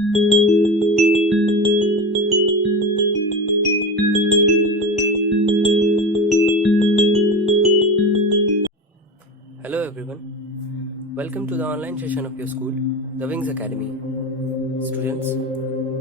Hello everyone, welcome to the online session of your school, The Wings Academy. Students,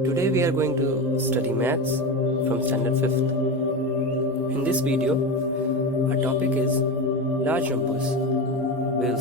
today we are going to study maths from standard 5th. In this video, our topic is large numbers. We will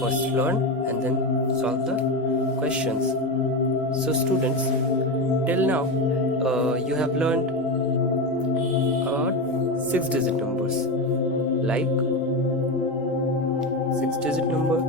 first learn and then solve the questions. So students, till now you have learned about 6-digit numbers, like 6-digit number,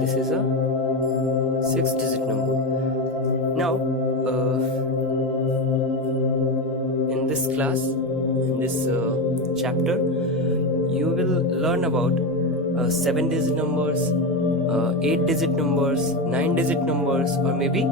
this is a 6-digit number. Now in this class, in this chapter, you will learn about 7-digit numbers, 8-digit numbers, 9-digit numbers, or maybe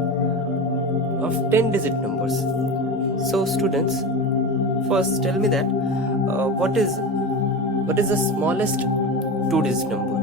of 10-digit numbers. So students, first tell me that what is the smallest 2-digit number?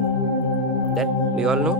That we all know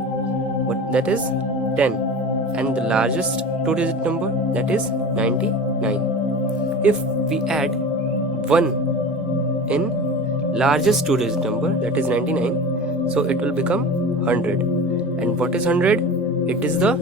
what that is, 10, and the largest 2-digit number, that is 99. If we add 1 in largest 2-digit number, that is 99, so it will become 100. And what is 100? It is the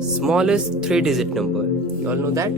smallest 3-digit number. You all know that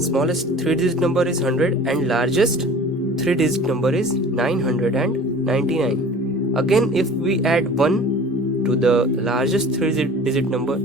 smallest 3-digit number is 100 and largest 3-digit number is 999. Again, if we add 1 to the largest 3-digit number,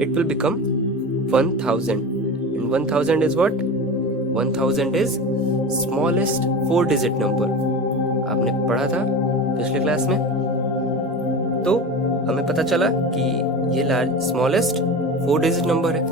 it will become 1000. And 1000 is what? 1000 is smallest 4-digit number. आपने पढ़ा था पिछले class में, तो हमें पता चला कि ये स्मॉलेस्ट 4-digit नंबर है.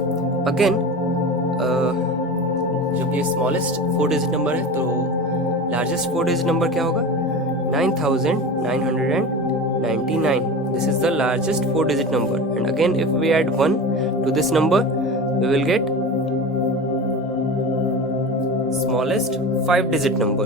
अगेन जब ये स्मॉलेस्ट 4-digit नंबर है तो लार्जेस्ट 4-digit नंबर क्या होगा? 9999. This is the largest 4-digit number. And again, if we add 1 to this number, we will get smallest 5-digit number,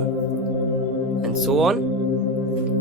and so on.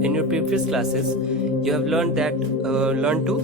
In your previous classes, you have learned to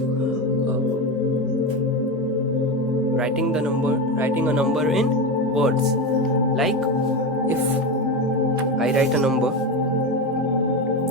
writing a number in words. Like if I write a number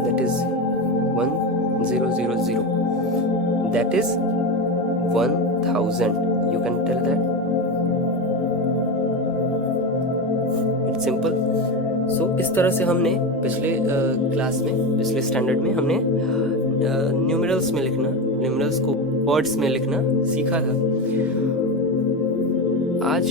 that is 1000, that is 1000. You can tell that it's simple. So इस तरह से हमने पिछले class में, पिछले standard में हमने numerals में लिखना, न्यूमेरल्स को वर्ड्स में लिखना सीखा था. आज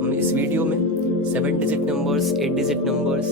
हम इस वीडियो में 7-digit numbers, 8-digit numbers,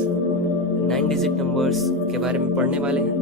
9-digit numbers के बारे में पढ़ने वाले हैं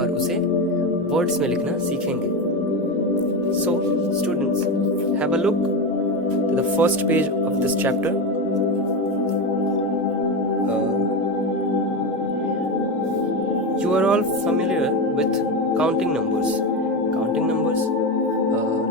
और उसे वर्ड्स में लिखना सीखेंगे. So students, have a look to the first page of this chapter. You are all familiar with counting numbers. Counting numbers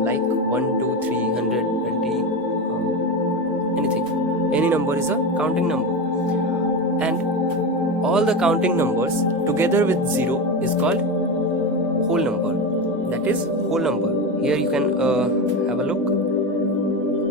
like 1, 2, 3, 100, 20, anything. Any number is a counting number. And all the counting numbers together with 0 is called whole number. That is whole number. Here you can have a look.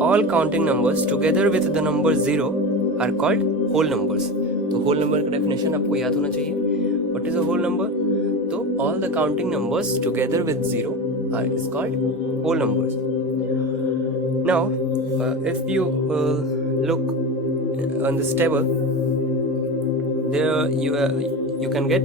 All counting numbers together with the number 0 are called whole numbers. तो whole number का definition आपको याद होना चाहिए. What is a whole number? So all the counting numbers together with 0 is called whole numbers. Now if you look on this table, there you can get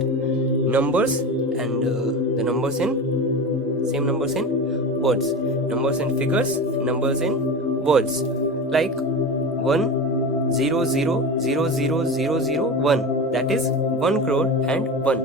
numbers and the numbers in same numbers in words, numbers in figures, numbers in words, like 1,0,0,0,0,0,1, that is 1 crore and 1.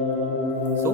So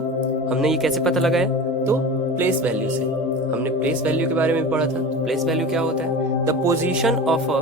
हमने ये कैसे पता लगाया? तो place value से. हमने place value के बारे में पढ़ा था. प्लेस वैल्यू क्या होता है? The position of a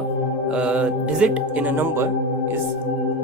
digit in a number is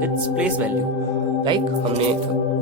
its place value. Like हमने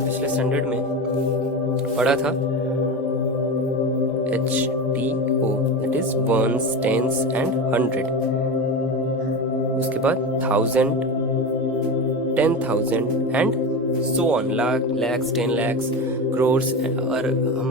पिछले स्टैंडर्ड में पढ़ा था HTO, that is ones, tens and 100. उसके बाद 1000, 10,000 and so on, lakhs, 10 lakhs, crores. और हम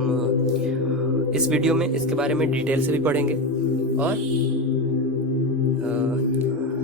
इस वीडियो में इसके बारे में डिटेल से भी पढ़ेंगे। और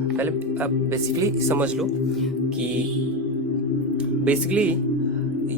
पहले आप बेसिकली समझ लो कि बेसिकली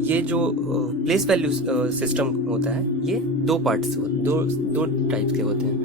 ये जो प्लेस वैल्यू सिस्टम होता है ये दो टाइप्स के होते हैं।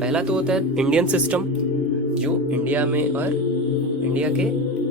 पहला तो होता है इंडियन सिस्टम, जो इंडिया में और इंडिया के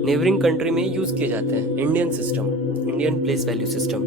नेबरिंग कंट्री में यूज किए जाते हैं, Indian system, Indian place value system.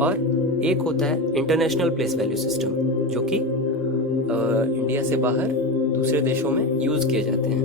और एक होता है इंटरनेशनल प्लेस वैल्यू सिस्टम, जो कि इंडिया से बाहर दूसरे देशों में यूज किए जाते हैं,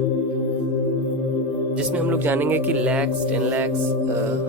जिसमें हम लोग जानेंगे कि लैक्स, 10 लैक्स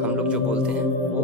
हम लोग जो बोलते हैं वो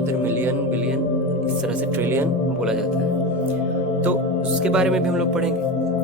उधर मिलियन, बिलियन, इस तरह से ट्रिलियन बोला जाता है। तो उसके बारे में भी हम लोग पढ़ेंगे।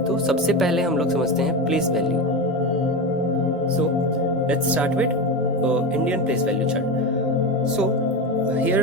तो सबसे पहले हम लोग समझते हैं place value. So let's start with Indian place value chart. So here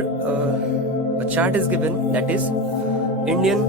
a chart is given, that is Indian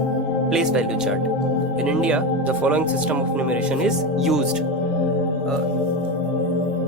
place value chart. In India, the following system of numeration is used.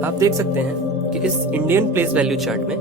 आप देख सकते हैं कि इस Indian place value chart में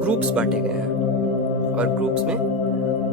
groups बांटे गए हैं, और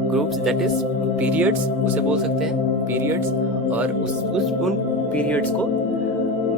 ग्रुप्स दैट इज पीरियड्स उसे बोल सकते हैं, पीरियड्स। और उन पीरियड्स को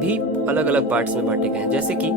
भी अलग अलग पार्ट्स में बांटे गए हैं। जैसे कि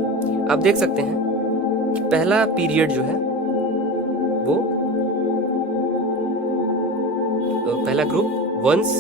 आप देख सकते हैं कि पहला पीरियड जो है वो पहला group ones,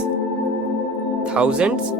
thousands,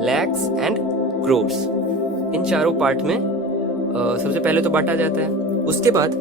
lakhs and crores, इन चारों पार्ट में सबसे पहले तो बांटा जाता है। उसके बाद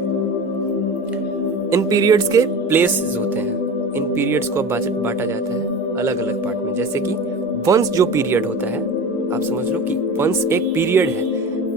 इन पीरियड्स के प्लेसेस होते हैं, इन पीरियड्स को बांटा जाता है अलग अलग पार्ट में। जैसे कि वंस जो पीरियड होता है, आप समझ लो कि वंस एक पीरियड है,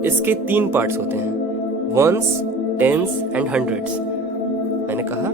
इसके 3 पार्ट्स होते हैं, वंस, टेंस एंड हंड्रेड्स। मैंने कहा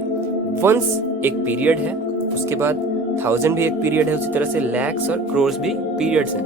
वंस एक पीरियड है, उसके बाद 1000 भी एक पीरियड है, उसी तरह से लैक्स और क्रोर्स भी पीरियड्स हैं।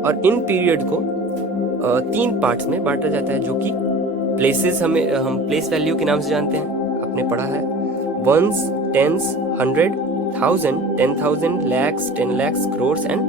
और इन पीरियड को 3 पार्ट्स में बांटा जाता है, जो कि प्लेसेस हम प्लेस वैल्यू के नाम से जानते हैं, आपने पढ़ा है, ones, tens, 100, 1000, 10,000, lakhs, 10 lakhs, crores and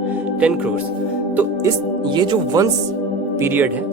10 crores. तो ये जो वंस पीरियड है,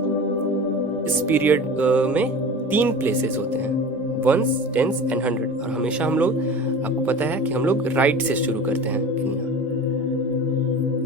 इस पीरियड में 3 प्लेसेस होते हैं, वंस, टेंस एंड 100। और हमेशा हम लोग, आपको पता है कि हम लोग राइट से शुरू करते हैं,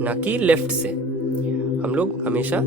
ना कि लेफ्ट से। हम लोग हमेशा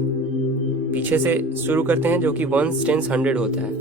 पीछे से शुरू करते हैं, जो कि वंस, टेंस, 100 होता है।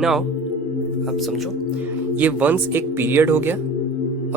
नाउ आप समझो, ये वंस एक पीरियड हो गया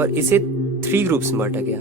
और इसे 3 ग्रुप्स में बांटा गया,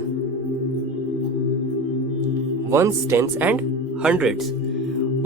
वंस, टेंस एंड हंड्रेड्स।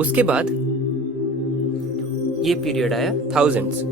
उसके बाद ये पीरियड आया थाउजेंड्स,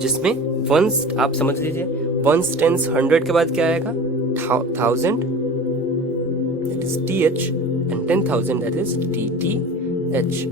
जिसमें वंस, आप समझ लीजिए, वंस, टेंस, 100 के बाद क्या आएगा, 1000 that is TH and 10,000 that is TTH।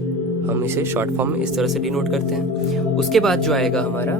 हम इसे शॉर्ट फॉर्म में इस तरह से डिनोट करते हैं। उसके बाद जो आएगा हमारा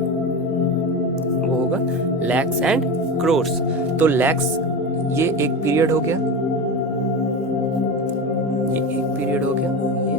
वो होगा लैक्स एंड क्रोर्स। तो लैक्स ये एक पीरियड हो गया, ये एक पीरियड हो गया, ये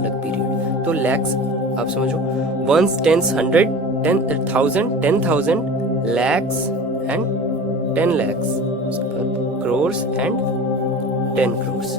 अलग पीरियड। तो लैक्स आप समझो, ones, tens, 100, 10,000, 10,000, lakhs and 10 lakhs, उसके बाद क्रोर्स एंड 10 क्रोर्स।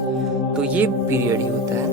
तो ये पीरियड ही होता है।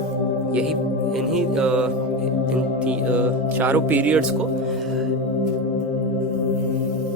यही इन चारों पीरियड्स को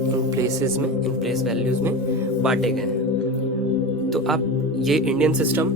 इन प्लेसेस में, इन प्लेस वैल्यूज में बांटे गए हैं। तो आप ये इंडियन सिस्टम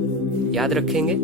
याद रखेंगे,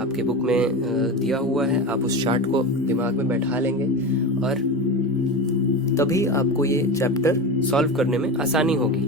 आपके बुक में दिया हुआ है, आप उस चार्ट को दिमाग में बैठा लेंगे और तभी आपको ये चैप्टर सॉल्व करने में आसानी होगी।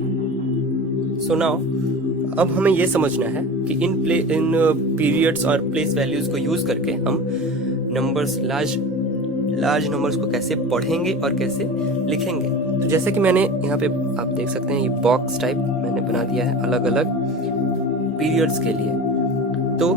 सो नाउ अब हमें ये समझना है कि इन पीरियड्स और प्लेस वैल्यूज को यूज करके हम नंबर्स, लार्ज नंबर्स को कैसे पढ़ेंगे और कैसे लिखेंगे। तो जैसे कि मैंने यहाँ पे आप देख सकते हैं, ये बॉक्स टाइप मैंने बना दिया है अलग अलग पीरियड्स के लिए। तो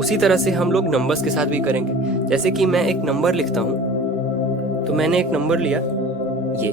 उसी तरह से हम लोग नंबर्स के साथ भी करेंगे। जैसे कि मैं एक नंबर लिखता हूँ, तो मैंने एक नंबर लिया, ये,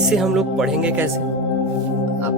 इसे हम लोग पढ़ेंगे कैसे। आप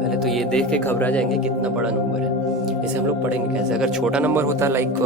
पहले तो ये देख के घबरा जाएंगे कितना बड़ा नंबर है, इसे हम लोग पढ़ेंगे कैसे। अगर छोटा नंबर होता, लाइक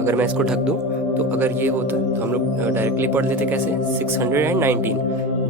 अगर मैं इसको ढक दूं, तो अगर ये होता तो हम लोग डायरेक्टली पढ़ लेते कैसे, 619,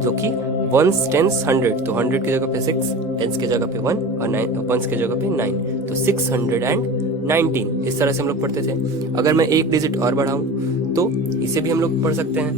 जो कि वंस, टेंस, 100। तो 100 की जगह पे 6, टेंस की जगह पे 1 और 1 की जगह पे 9, तो 609। 19, इस तरह से हम लोग पढ़ते थे। अगर मैं एक डिजिट और बढ़ाऊं तो इसे भी हम लोग पढ़ सकते हैं।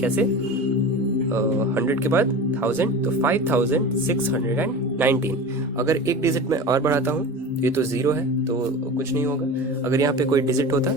कैसे? 100 के बाद 1000 तो 5619। अगर एक डिजिट में और बढ़ाता हूँ तो ये तो 0 है तो कुछ नहीं होगा। अगर यहाँ पे कोई डिजिट होता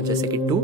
जैसे कि 2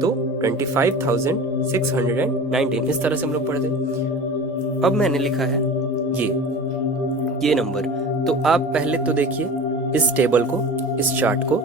तो 25,619, इस तरह से हम लोग पढ़ते। अब मैंने लिखा है ये नंबर। तो आप पहले तो देखिए इस टेबल को, इस चार्ट को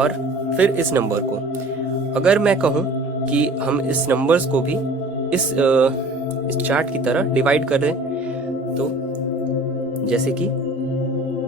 और फिर इस नंबर को। अगर मैं कहूँ कि हम इस नंबर्स को भी इस चार्ट की तरह डिवाइड कर रहे हैं तो जैसे कि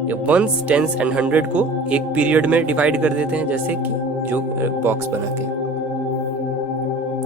1s, 10s एंड 100 को एक पीरियड में डिवाइड कर देते हैं, जैसे कि जो बॉक्स बना के।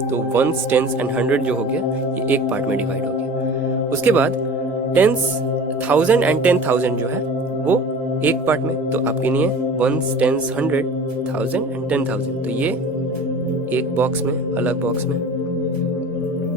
तो 1s, 10s एंड 100 जो हो गया ये एक पार्ट में डिवाइड हो गया। उसके बाद 10s, 1000 एंड 10,000 जो है वो एक पार्ट में। तो आप गिनिए 1s, 10s, 100, 1000 एंड 10,000, तो ये एक बॉक्स में, अलग बॉक्स में।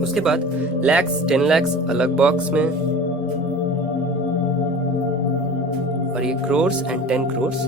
उसके बाद lakhs, 10 lakhs अलग बॉक्स में, और ये crores एंड 10 crores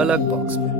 अलग बॉक्स में।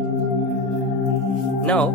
नाउ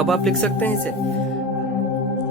अब आप लिख सकते हैं इसे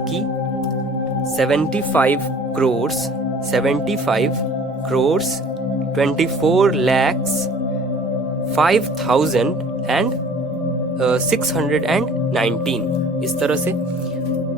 कि 75 crores, 24 lakhs 5,619। इस तरह से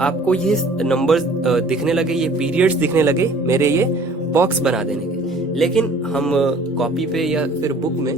आपको ये नंबर्स दिखने लगे, ये पीरियड्स दिखने लगे मेरे ये बॉक्स बना देने के। लेकिन हम कॉपी पे या फिर बुक में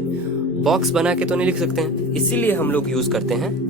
बॉक्स बना के तो नहीं लिख सकते हैं, इसीलिए हम लोग यूज करते हैं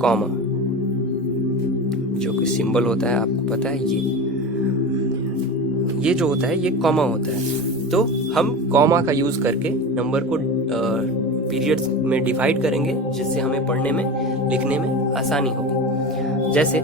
कॉमा, जो कि सिंबल होता है, आपको पता है ये जो होता है ये कॉमा होता है। तो हम कॉमा का यूज करके नंबर को पीरियड्स में डिवाइड करेंगे, जिससे हमें पढ़ने में, लिखने में आसानी होगी। जैसे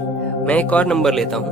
मैं एक और नंबर लेता हूं।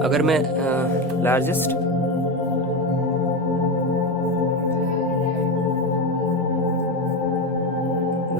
अगर मैं लार्जेस्ट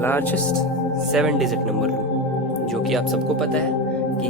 लार्जेस्ट 7 डिजिट नंबर लूं, जो कि आप सबको पता है कि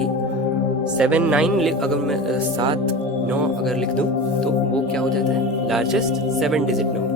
7 9 अगर मैं 7 9 अगर लिख दूं तो वो क्या हो जाता है, लार्जेस्ट 7 डिजिट नंबर।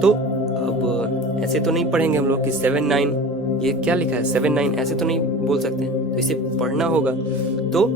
तो अब ऐसे तो नहीं पढ़ेंगे हम लोग कि 7 9 ये क्या लिखा है 7 9, ऐसे तो नहीं बोल सकते हैं, तो इसे पढ़ना होगा। तो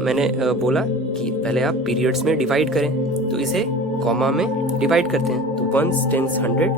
मैंने बोला कि पहले आप पीरियड्स में डिवाइड करें, तो इसे कॉमा में डिवाइड करते हैं। तो 1s, 10s, 100,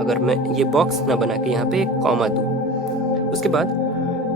अगर मैं ये बॉक्स ना बना के यहाँ पे एक कॉमा दूं, उसके बाद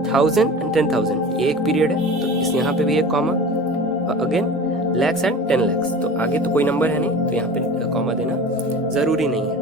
1000 एंड 10,000 ये एक पीरियड है, तो इस यहाँ पे भी एक comma, again lakhs and 10 lakhs, तो आगे तो कोई नंबर है नहीं, तो यहाँ पे कॉमा देना जरूरी नहीं है।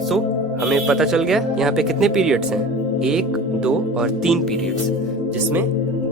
तो हमें पता चल गया यहाँ पे कितने पीरियड्स हैं, 1, 2 और 3 पीरियड्स, जिसमें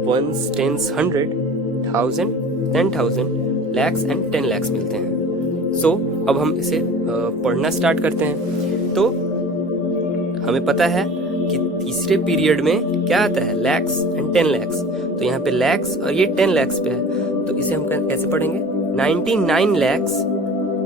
1s, 10s, 100, 1000, 10,000, lakhs and 10 lakhs मिलते हैं। सो अब हम इसे पढ़ना स्टार्ट करते हैं। तो हमें पता है कि तीसरे पीरियड में क्या आता है, lakhs एंड 10 lakhs, तो यहाँ पे lakhs और ये 10 lakhs पे है, तो इसे हम कैसे पढ़ेंगे, 99 lakhs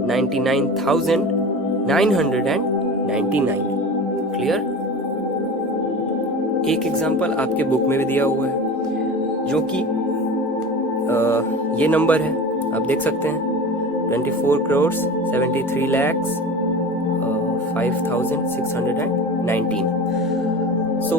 99,999। क्लियर? एक एग्जांपल आपके बुक में भी दिया हुआ है, जो कि ये नंबर है, आप देख सकते हैं 24 crores 73 lakhs 5,619। सो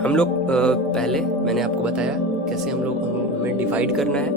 हम लोग पहले मैंने आपको बताया कैसे हम लोग हमें डिवाइड करना है।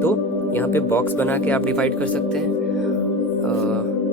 तो यहाँ पे बॉक्स बना के आप डिवाइड कर सकते हैं।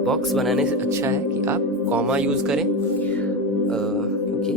बॉक्स बनाने से अच्छा है कि आप कॉमा यूज करें, क्योंकि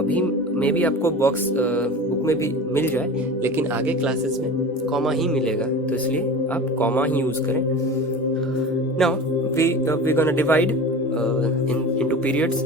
अभी में भी आपको बॉक्स बुक में भी मिल जाए, लेकिन आगे क्लासेस में कॉमा ही मिलेगा, तो इसलिए आप कॉमा ही यूज करें। Now we gonna divide into periods.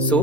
So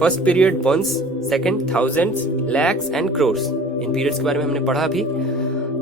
first period 1s, second thousands, lakhs and crores, in periods के बारे में हमने पढ़ा भी।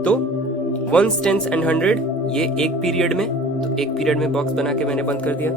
तो 1s, 10s and 100 ये एक पीरियड में, तो एक पीरियड में बॉक्स बना के मैंने बंद कर दिया।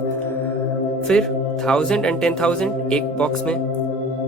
फिर 1000 and 10,000 एक बॉक्स में,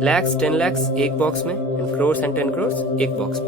lakhs 10 lakhs एक बॉक्स में, and crores and 10 crores एक बॉक्स में।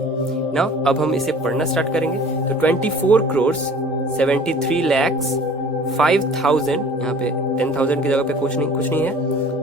नाउ अब हम इसे पढ़ना स्टार्ट करेंगे। तो 24 crores 73 lakhs 5,000, यहाँ पे 10,000 की जगह पे कुछ नहीं है,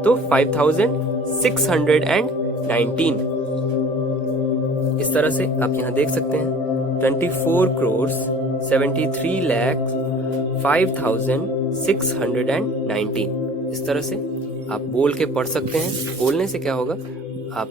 तो 5,619। इस तरह से आप यहाँ देख सकते हैं 24 crores 73,05,619। इस तरह से आप बोल के पढ़ सकते हैं। बोलने से क्या होगा, आप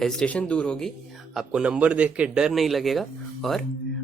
हेजिटेशन दूर होगी, आपको नंबर देख के डर नहीं लगेगा और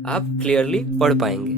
आप क्लियरली पढ़ पाएंगे।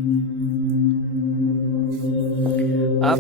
आप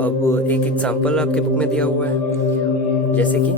अब एक एग्जांपल आपके बुक में दिया हुआ है, जैसे कि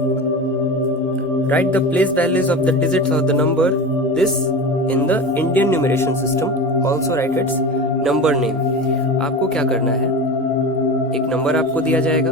right the place values of the digits of the number this in the Indian numeration system, also right it's number name. आपको क्या करना है, एक नंबर आपको दिया जाएगा,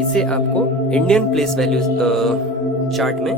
इसे आपको इंडियन प्लेस वैल्यूज चार्ट में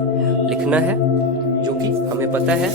लिखना है, जो कि हमें पता है,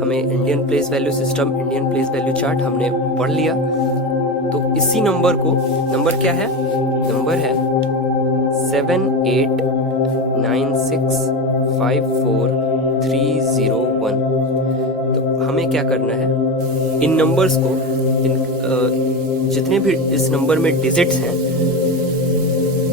हमें Indian place value system, Indian place value chart हमने पढ़ लिया। तो इसी नंबर को, नंबर क्या है, नंबर है 78965431। तो हमें क्या करना है, इन नंबर्स को, जितने भी इस नंबर में डिजिट्स हैं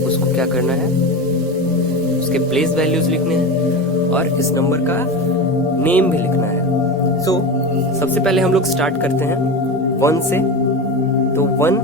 उसको क्या करना है, उसके प्लेस वैल्यूज लिखने हैं और इस नंबर का नेम भी लिखना है। सो सबसे पहले हम लोग स्टार्ट करते हैं 1 से। तो 1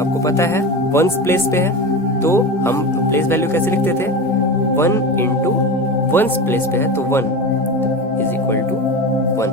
आपको पता है वंस प्लेस पे है, तो हम प्लेस वैल्यू कैसे लिखते थे, 1 इंटू वंस प्लेस पे है तो 1 is equal to 1।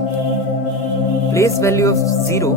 Place value of 0,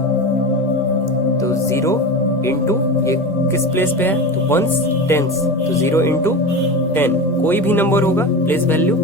तो 0 इंटू ये किस प्लेस पे है, तो वंस टेंस, तो 0 इंटू 10, कोई भी नंबर होगा प्लेस वैल्यू,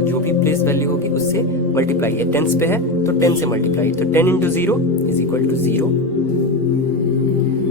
जो भी प्लेस वैल्यू होगी उससे मल्टीप्लाई है, टेंस पे है तो 10 से मल्टीप्लाई, तो 10 into 0 is equal to 0।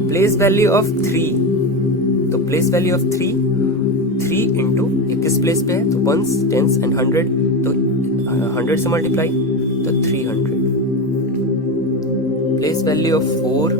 Place value of 3, तो प्लेस वैल्यू ऑफ 3 इंटू ये किस प्लेस पे है, तो वंस टेंस एंड 100, तो 100 से मल्टीप्लाई तो 300। Place value of 4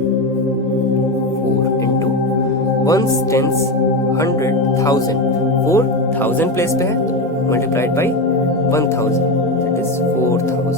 into once tens 100 1000, 4000 place पे है तो multiplied by 1000, that is 4000।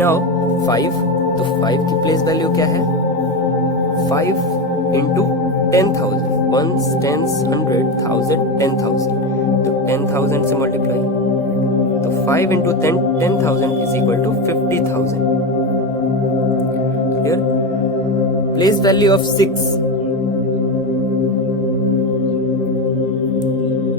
Now 5, तो 5 की प्लेस वैल्यू क्या है, 5 इंटू 10,000, वंस टेंस 100 1000 10,000, तो 10,000 से मल्टीप्लाई, तो 5 into 10,000 is equal to 50,000। Clear. Place value of 6,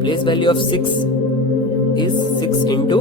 place value of 6 is 6 into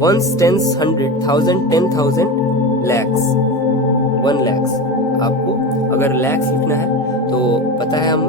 ones, tens, 100, 1000, 10,000, lakhs, 1 lakhs। आपको अगर lakhs लिखना है तो पता है हम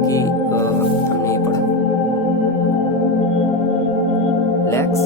कि हमने ये पढ़ा lakhs,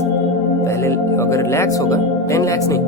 पहले अगर lakhs होगा 10 lakhs नहीं,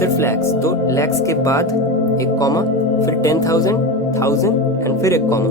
सिर्फ lakhs, तो lakhs के बाद एक कॉमा, फिर 10,000, 1000 एंड फिर एक कॉमा।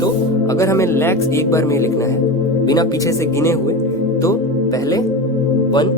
तो अगर हमें lakhs एक बार में लिखना है बिना पीछे से गिने हुए, तो पहले 1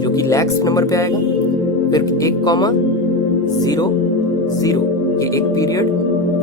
जो कि लैक्स नंबर पे आएगा, फिर एक कॉमा 0 0, ये एक पीरियड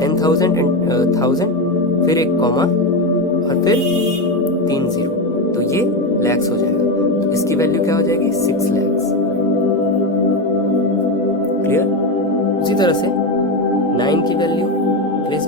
10,000 एंड 1000, फिर एक कॉमा और फिर 3 0, तो ये लैक्स हो जाएगा। तो इसकी वैल्यू क्या हो जाएगी, 6 लैक्स। क्लियर। उसी तरह से 9 की value, place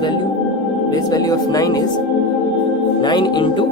value of 9 is 9 into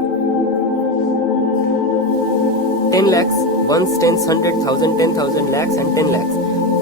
10 lakhs, ones, tens, 100, 1000, 10,000, lakhs and 10 lakhs,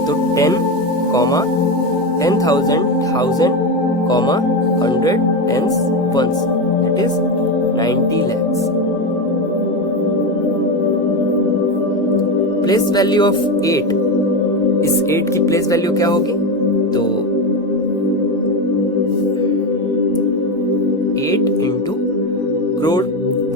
तो 10, 10,000, 1000, 100, tens, ones, that is 90 lakhs। Place value of 8, इस 8 की प्लेस वैल्यू क्या होगी, तो 8 into crore,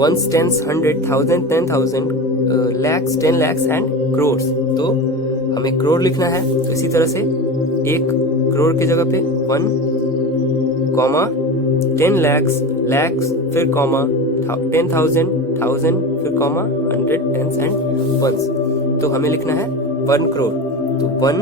ones, tens, 100, 1000, 10,000, lakhs, 10 lakhs and crores, तो हमें करोड़ लिखना है। तो इसी तरह से 1 करोड़ की जगह पे 1 कॉमा 10 lakhs, फिर कॉमा 10,000, 1000, फिर कॉमा 100, tens एंड ones, तो हमें लिखना है 1 करोड़। तो 1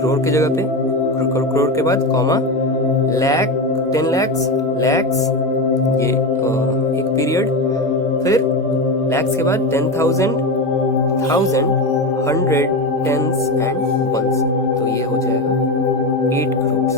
करोड़ की जगह पे करोड़ के बाद कॉमा लाख, 10 lakhs, ये एक पीरियड, फिर लैक्स के बाद 10,000, 1000, 100, tens एंड ones, तो ये हो जाएगा 8 crores।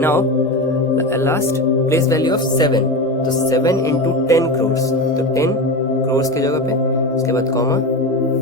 Now last place value of 7, तो 7 into 10 crores, तो 10 crores की जगह पे उसके बाद कॉमा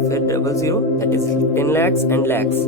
फिर 00, that is 10 lakhs and lakhs,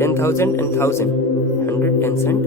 10,000 and 1,000, 100 tens and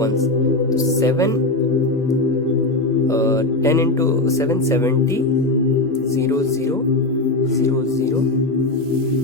ones, तो 10 into 7 70, 0 0 0 0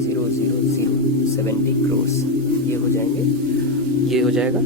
0 0 0 70 crores ये हो जाएंगे, ये हो जाएगा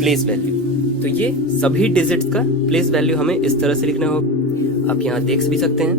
प्लेस वैल्यू। तो ये सभी डिजिट्स का प्लेस वैल्यू हमें इस तरह से लिखना होगा। आप यहाँ देख भी सकते हैं,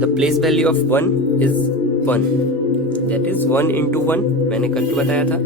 the place value of 1 is 1, that is 1 into 1, मैंने करके बताया था।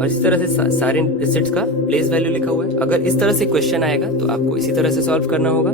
और इस तरह से सारे डिजिट्स का प्लेस वैल्यू लिखा हुआ है। अगर इस तरह से क्वेश्चन आएगा तो आपको इसी तरह से सॉल्व करना होगा।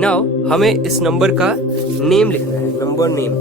नाउ हमें इस नंबर का नेम लिखना है, नंबर नेम।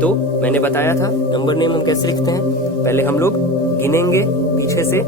तो मैंने बताया था नंबर नेम हम कैसे लिखते हैं। पहले हम लोग गिनेंगे पीछे से,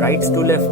right to left,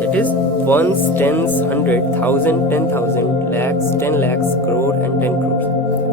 that is ones, tens, 100, 1000, 10,000, lakhs, 10 lakhs, crore and 10 crores।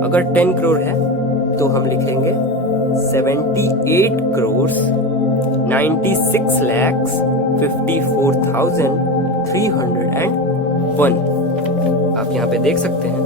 अगर 10 crore है तो हम लिखेंगे 78 crores 96 lakhs 54,301। आप यहाँ पे देख सकते हैं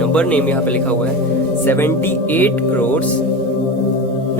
नंबर नेम यहाँ पे लिखा हुआ है 78 crores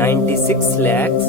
96 lakhs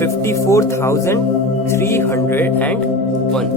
54,301।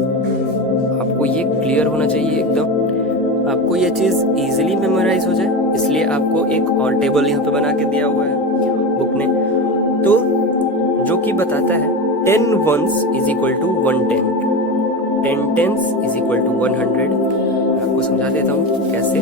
आपको ये क्लियर होना चाहिए एकदम, आपको ये चीज इजीली मेमोराइज हो जाए, इसलिए आपको एक और टेबल यहाँ पे बना के दिया हुआ है बुक ने, तो जो कि बताता है 10 ones is equal to 1 10, 10 tens is equal to 100। मैं आपको समझा देता हूँ कैसे।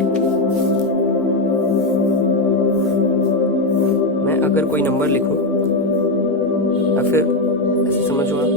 मैं अगर कोई नंबर लिखूं या फिर ऐसे समझो आप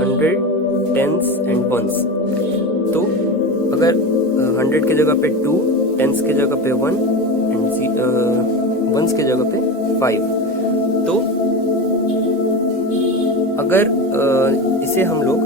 100 tens and ones, तो अगर 100 की जगह पे 2, tens की जगह पे 1 and ones की जगह पे 5, तो अगर इसे हम लोग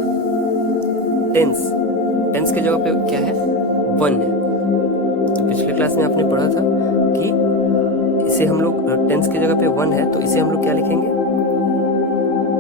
टेंस की जगह पे क्या है 1 है, तो पिछले क्लास में आपने पढ़ा था कि इसे हम लोग टेंस की जगह पे 1 है तो इसे हम लोग क्या लिखेंगे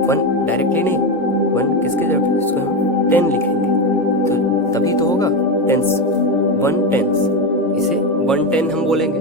1 डायरेक्टली नहीं, 1 किसके जगह पे, इसको हम 10 लिखेंगे, तो तभी तो होगा टेंस 1 टेंस, इसे 1 10 हम बोलेंगे।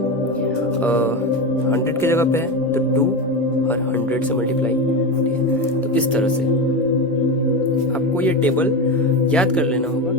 100 की जगह पे है तो 2 और 100 से मल्टीप्लाई, ठीक है। तो इस तरह से आपको ये टेबल याद कर लेना होगा,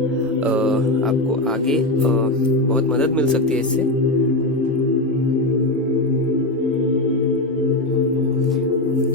आपको आगे बहुत मदद मिल सकती है इससे।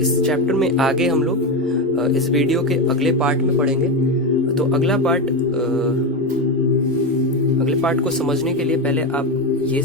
इस चैप्टर में आगे हम लोग इस वीडियो के अगले पार्ट में पढ़ेंगे। तो अगले पार्ट को समझने के लिए पहले आप ये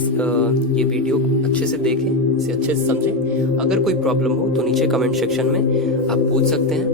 वीडियो अच्छे से देखें, इसे अच्छे से समझें। अगर कोई प्रॉब्लम हो तो नीचे कमेंट सेक्शन में आप पूछ सकते हैं।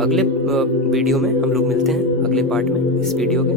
अगले वीडियो में हम लोग मिलते हैं, अगले पार्ट में इस वीडियो के।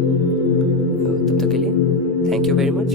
तब तक के लिए थैंक यू वेरी मच।